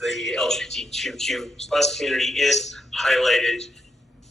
the LGBTQ plus community is highlighted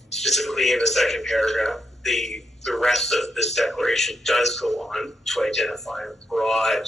specifically in the second paragraph. The rest of this declaration does go on to identify a broad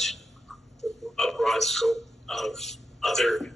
scope of other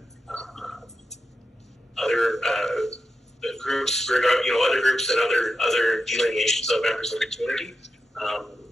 groups, other groups and other delineations of members of the community.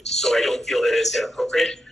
So I don't feel that it's inappropriate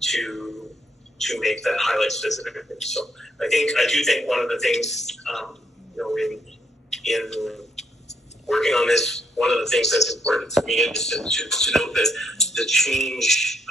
to make that highlight specifically. So I do think one of the things in working on this, one of the things that's important for me is to note that the change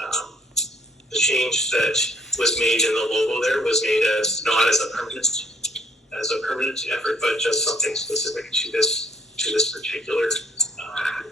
that was made in the logo there was made as not as a permanent effort, but just something specific to this particular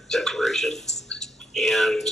declaration. And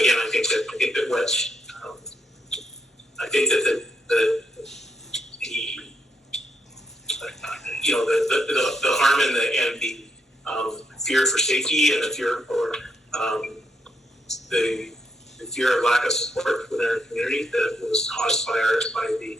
again, I think that the harm and the fear for safety and the fear for the fear of lack of support within our community that was caused by the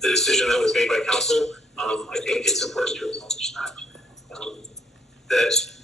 decision that was made by council. I think it's important to acknowledge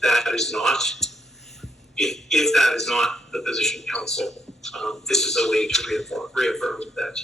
that is not, if that is not the position of council, this is a way to reaffirm that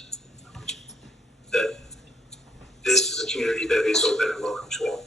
this is a community that is open and welcome to all.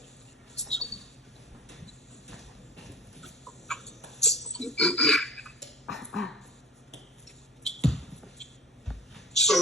So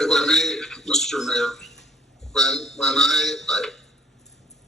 if I may, Mr. Mayor, when I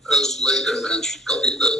as Lakin mentioned,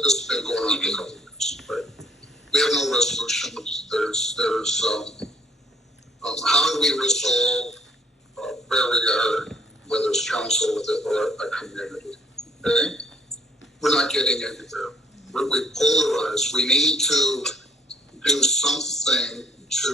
this has been going on for a couple of years, right? We have no resolutions. There's how do we resolve where we are, whether it's council with it or a community? Okay, we're not getting anywhere. We polarize. We need to do something to.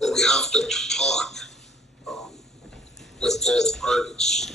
But we have to talk with both parties.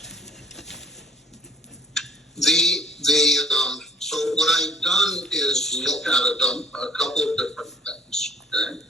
So what I've done is look at a couple of different things, okay?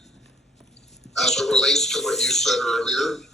As it relates to what you said earlier,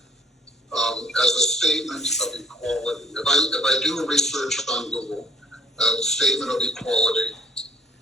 as a statement of equality. If I do research on Google, a statement of equality,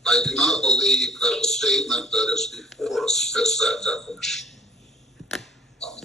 I do not believe that the statement that is before us fits that definition.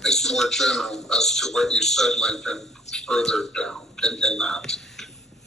It's more general as to what you said, Lincoln, further down in that.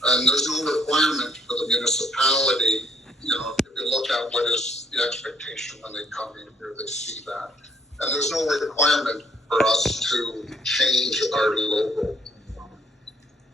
And there's no requirement for the municipality, if you look at what is the expectation when they come in here, they see that. And there's no requirement for us to change our logo.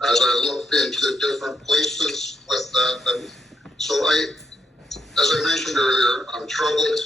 As I looked into different places with that, and so as I mentioned earlier, I'm troubled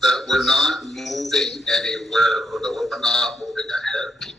that we're not moving anywhere or that we're not moving ahead.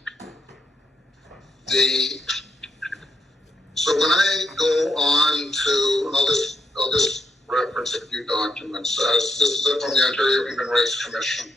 So when I go on to, and I'll just reference a few documents. This is from the Ontario Human Rights Commission.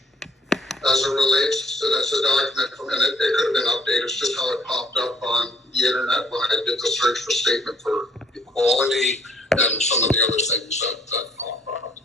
As it relates to, that's a document from, and it could have been updated. It's just how it popped up on the internet when I did the search for statement for equality and some of the other things that pop up.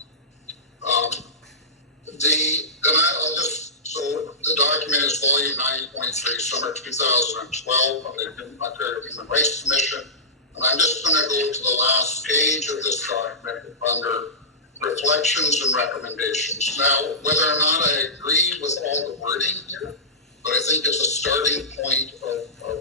So the document is volume 9.3, summer 2012 of the Ontario Human Rights Commission. And I'm just going to go to the last page of this document under reflections and recommendations. Now, whether or not I agree with all the wording here, but I think it's a starting point of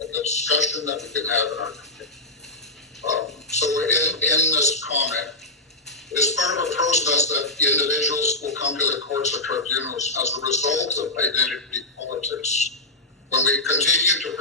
a discussion that we can have in our community. So in this comment, it is part of a process that individuals will come to the courts or tribunals as a result of identity politics. When we continue to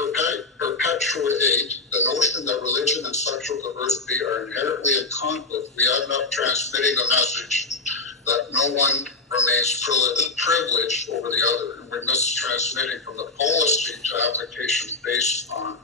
perpetuate the notion that religion and sexual diversity are inherently in conflict, we end up transmitting a message that no one remains privileged over the other. And we miss transmitting from the policy to application based on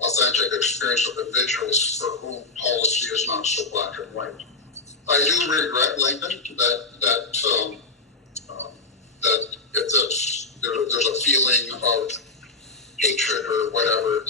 authentic experience of individuals for whom policy is not so black and white. I do regret, Lincoln, that if there's a feeling of hatred or whatever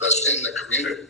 that's in the community.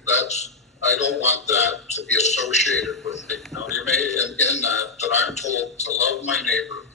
I don't want that to be associated with me. Now, you may in that I'm told to love my neighbor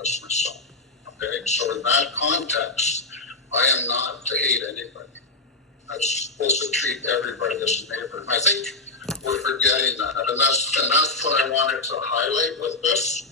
as myself. okay? So in that context, I am not to hate anybody. I'm supposed to treat everybody as a neighbor. And I think we're forgetting that, and that's what I wanted to highlight with this.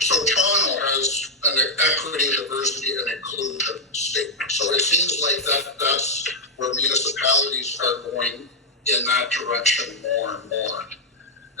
So Toronto has an equity, diversity, and inclusion statement. So it seems like that's where municipalities are going in that direction more and more.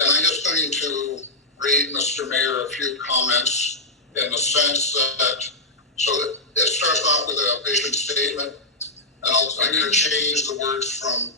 And I'm just going to read, Mr. Mayor, a few comments in the sense that, so it starts off with a vision statement, and I'm going to change the words from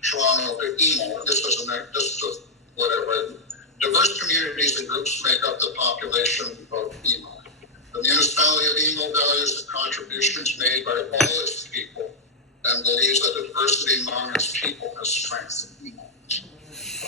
Toronto to Emo. This is whatever. Diverse communities and groups make up the population of Emo. The municipality of Emo values the contributions made by all its people and believes that the diversity among its people has strengthened Emo.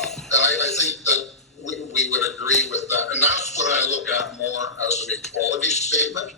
And I think that we would agree with that. And that's what I look at more as an equality statement.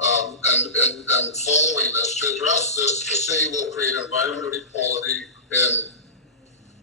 And following this, to address this, the city will create an environment of equality in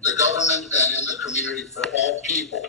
the government and in the community for all people,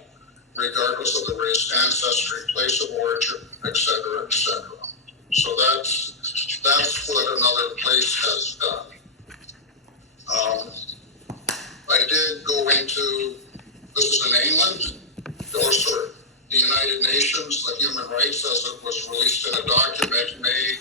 regardless of the race, ancestry, place of origin, etc., etc. So that's what another place has done. I did go into, this is in England, the United Nations, the human rights, as it was released in a document May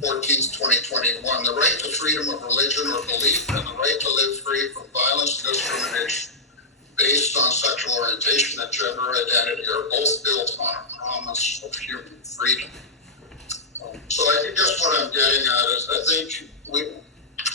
14th, 2021. The right to freedom of religion or belief and the right to live free from violence and discrimination based on sexual orientation and gender identity are both built on a promise of human freedom. So I guess what I'm getting at is I think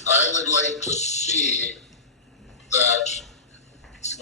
I would like to see that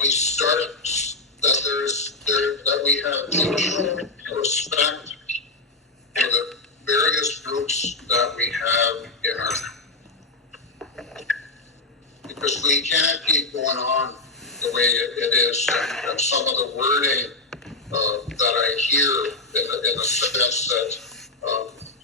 we start, that we have mutual respect for the various groups that we have in our, because we can't keep going on the way it is, and some of the wording that I hear in the sense that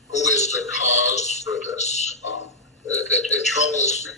who is the cause for this? It troubles me,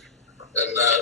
and that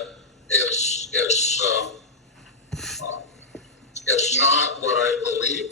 it's not what I believe,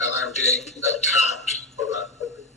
and I'm being attacked for that belief.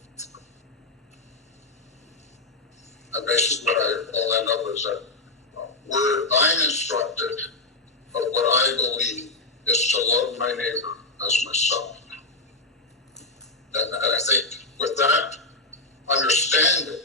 And basically what I'll end up is that I'm instructed of what I believe is to love my neighbor as myself. And I think with that understanding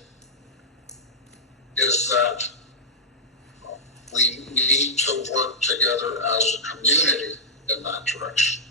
is that we need to work together as a community in that direction.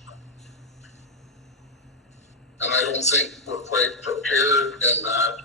And I don't think we're quite prepared in that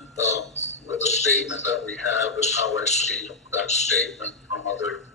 with the statement that we have is how I see that statement from other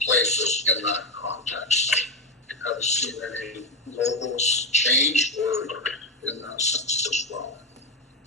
places in that context. I haven't seen any logos change or in that sense as well.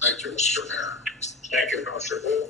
Thank you, Mr. Mayor. Thank you, Councillor Bull.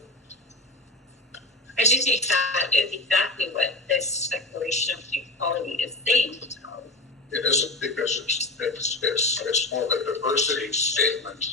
I do think that is exactly what this declaration of equality is saying. It isn't, because it's more of a diversity statement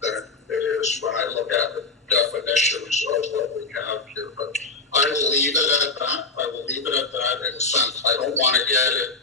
than it is when I look at the definitions of what we have here. But I will leave it at that. I will leave it at that in the sense I don't want to get it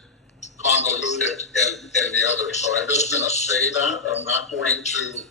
convoluted in the other. So I'm just going to say that. I'm not going to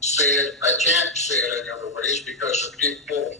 say it. I can't say it any other ways because the people,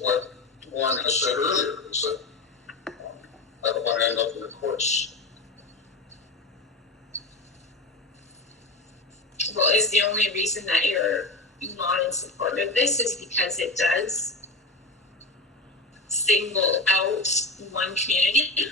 what Warren has said earlier is that I don't want to end up in the courts. Well, is the only reason that you're not in support of this is because it does single out one community?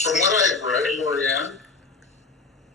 From what I've read, Lorianne,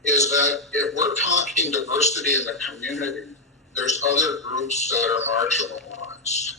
is that if we're talking diversity in the community, there's other groups that are marginalized.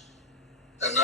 And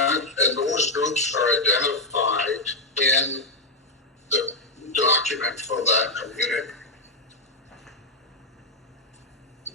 those groups are identified in the document for that community.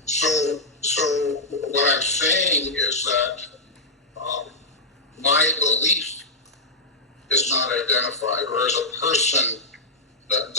So what I'm saying is that my belief is not identified, or as a person that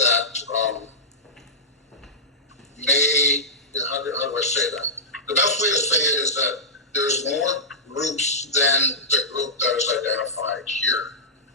may, how do I say that? The best way to say it is that there's more groups than the group that is identified here.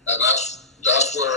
And that's what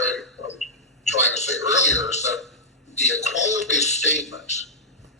I'm trying to say earlier, is that the equality statement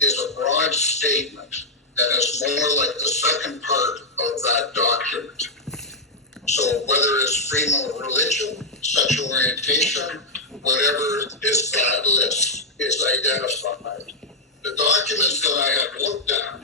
is a broad statement that is more like the second part of that document. So whether it's freedom of religion, sexual orientation, whatever is that list is identified. The documents that I have looked at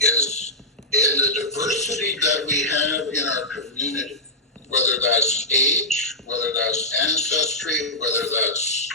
is in the diversity that we have in our community, whether that's age, whether that's ancestry, whether that's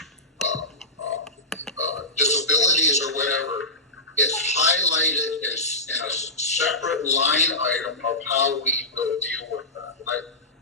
disabilities or whatever, it's highlighted in a separate line item of how we will deal with that.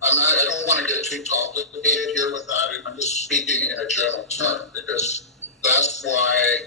I don't want to get too complicated here with that. I'm just speaking in a general term because that's why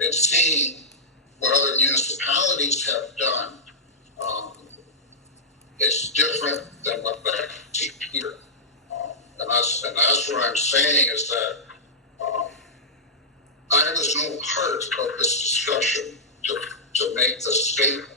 in seeing what other municipalities have done, it's different than what I see here. And that's what I'm saying is that I was no part of this discussion to make the statement.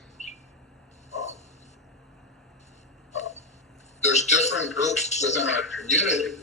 There's different groups within our community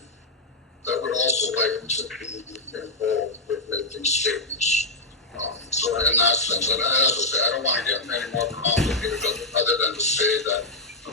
that would also like to be involved with making statements. So in that sense, and as I say, I don't want to get any more complicated other than to say that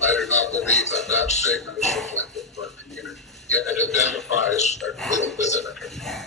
I do not believe that that statement is reflective of our community. It identifies a group within a community.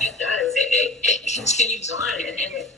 It does. It continues on and it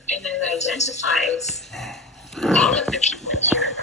identifies all of the people here,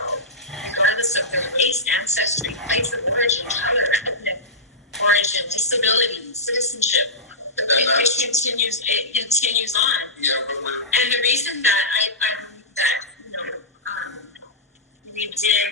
regardless of their race, ancestry, place of origin, color, ethnic origin, disability, citizenship. It continues on. Yeah, but and the reason that I believe that we did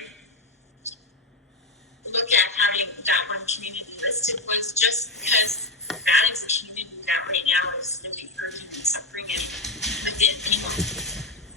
look at having that one community listed was just because that is a community that right now is really hurting and suffering within Emo.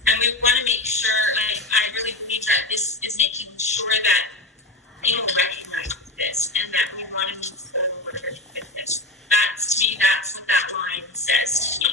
And we want to make sure, I really believe that this is making sure that Emo recognizes this and that we want to move forward with this. To me, that's what that line says to me.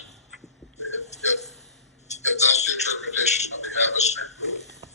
If that's the interpretation of the atmosphere,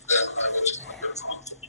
then I was under conflict.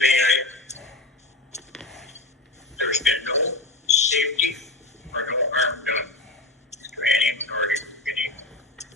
May I? There's been no safety or no harm done to any minority community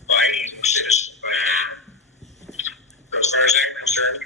by any citizen. But as far as I'm concerned,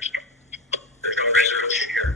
there's no resolution here.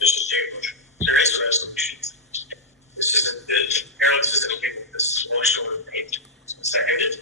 This is tabled. There is a resolution. Harold, this isn't this motion was made, seconded,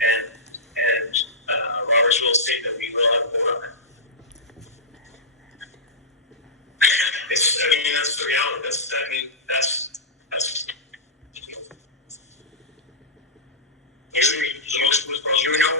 and Robert's will state that we will have more. That's the reality. That's. You know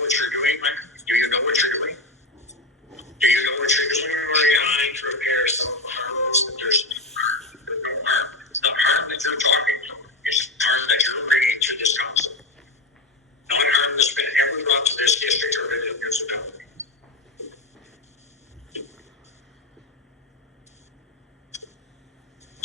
what you're doing, Mike? Do you know what you're doing? Do you know what you're doing? We're trying to repair some of the harm. There's no harm. The harm that you're talking about is harm that you're bringing to this council. Not harm that's been ever brought to this district or to the municipality.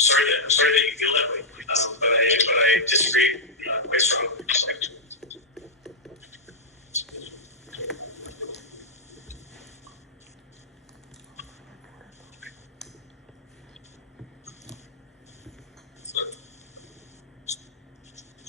I'm sorry that you feel that way, but I disagree quite strongly.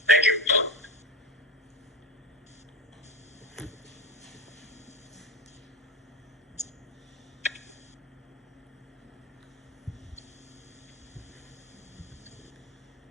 Thank you.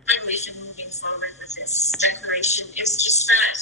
My belief in moving forward with this declaration is just that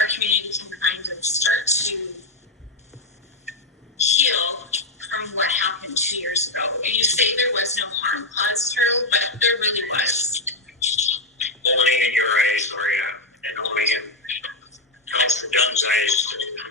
our community can kind of start to heal from what happened 2 years ago. You say there was no harm caused, Harold, but there really was. Only in your eyes, Gloria, and only in Councilor Dunn's eyes,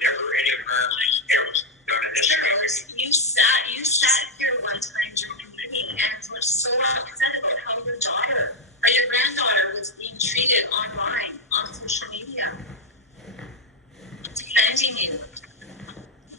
never any harm ever done in this community. You sat here one time during the meeting and were so upset about how your daughter or your granddaughter was being treated online on social media, defending you.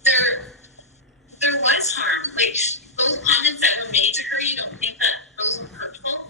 There was harm. Like those comments that were made to her, you don't think that those were hurtful?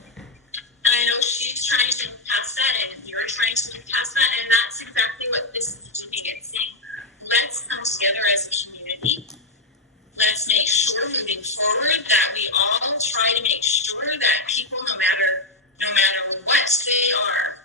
they are,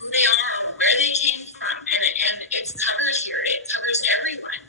who they are, or where they came from, and it's covered here. It covers everyone.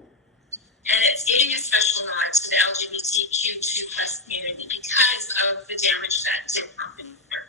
And it's giving a special nod to the LGBTQ2+ community because of the damage that did happen here.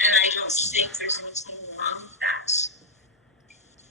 And I don't think there's anything wrong with that.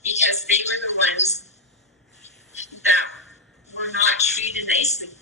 Because they were the ones that were not treated nicely.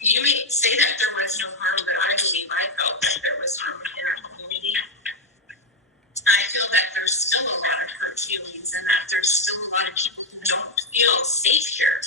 You may say that there was no harm, but I believe I felt that there was harm within our community. I feel that there's still a lot of hurt feelings and that there's still a lot of people who don't feel safe here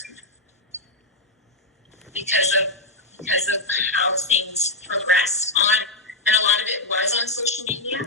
because of how things progressed on, and a lot of it was on social media.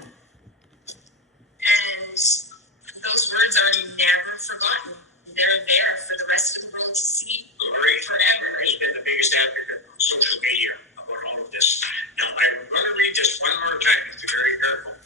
And those words are never forgotten. They're there for the rest of the world to see forever. Has been the biggest advocate on social media about all of this. Now, I'm going to read this one more time to be very careful.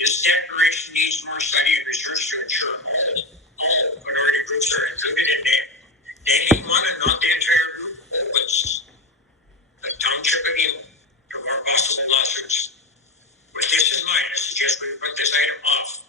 This declaration needs more study and research to ensure all minority groups are included in it. Naming one and not the entire group opens the Township of Emo to more possible lawsuits. With this in mind, I suggest we put this item off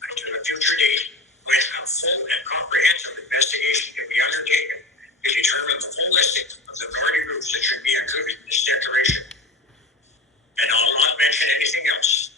until a future date when a full and comprehensive investigation can be undertaken to determine the full listing of the minority groups that should be included in this declaration. And I'll not mention anything else.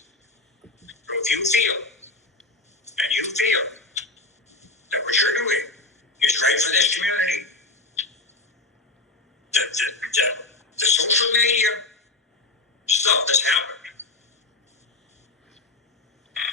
So if you feel that what you're doing is right for this community, the social media stuff that's happened,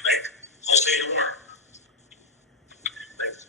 like, I'll say no more. Like, as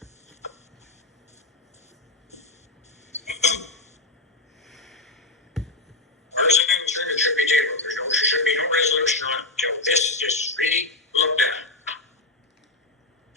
far as I'm concerned, it should be tabled. There should be no resolution on it until this is really looked at.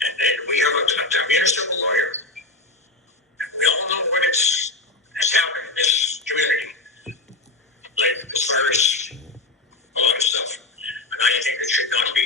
And we have a municipal lawyer. And we all know what has happened in this community. Like, as far as a lot of stuff. And I think it should not be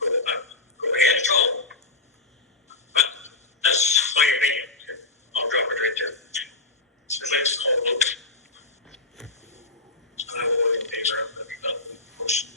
go ahead at all. But that's my opinion. I'll drop it right there. I'd like to call a vote. I will vote in favor of the motion.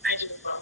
I do as well.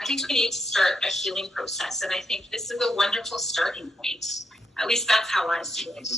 I think we need to start a healing process, and I think this is a wonderful starting point. At least that's how I see it.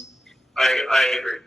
I agree.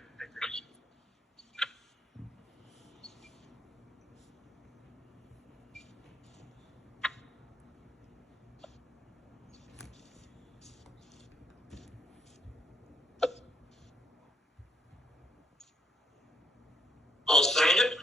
I'll sign it,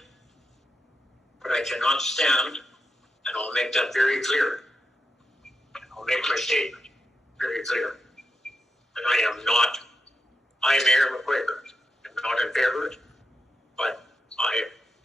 but I cannot stand, and I'll make that very clear. I'll make my statement very clear. And I am Mayor McQuaker. I'm not in favor of it, but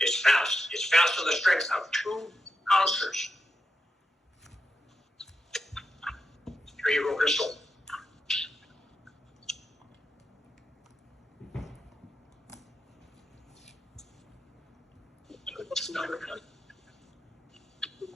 it's passed. It's passed on the strength of 2 councillors. Here you go, Crystal.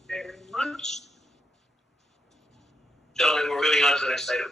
Very much. Gentlemen, we're moving on to the next item.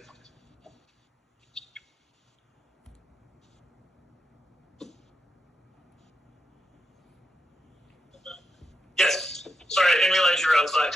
Yes, sorry, I didn't realize you were outside.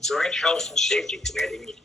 Joint Health and Safety Committee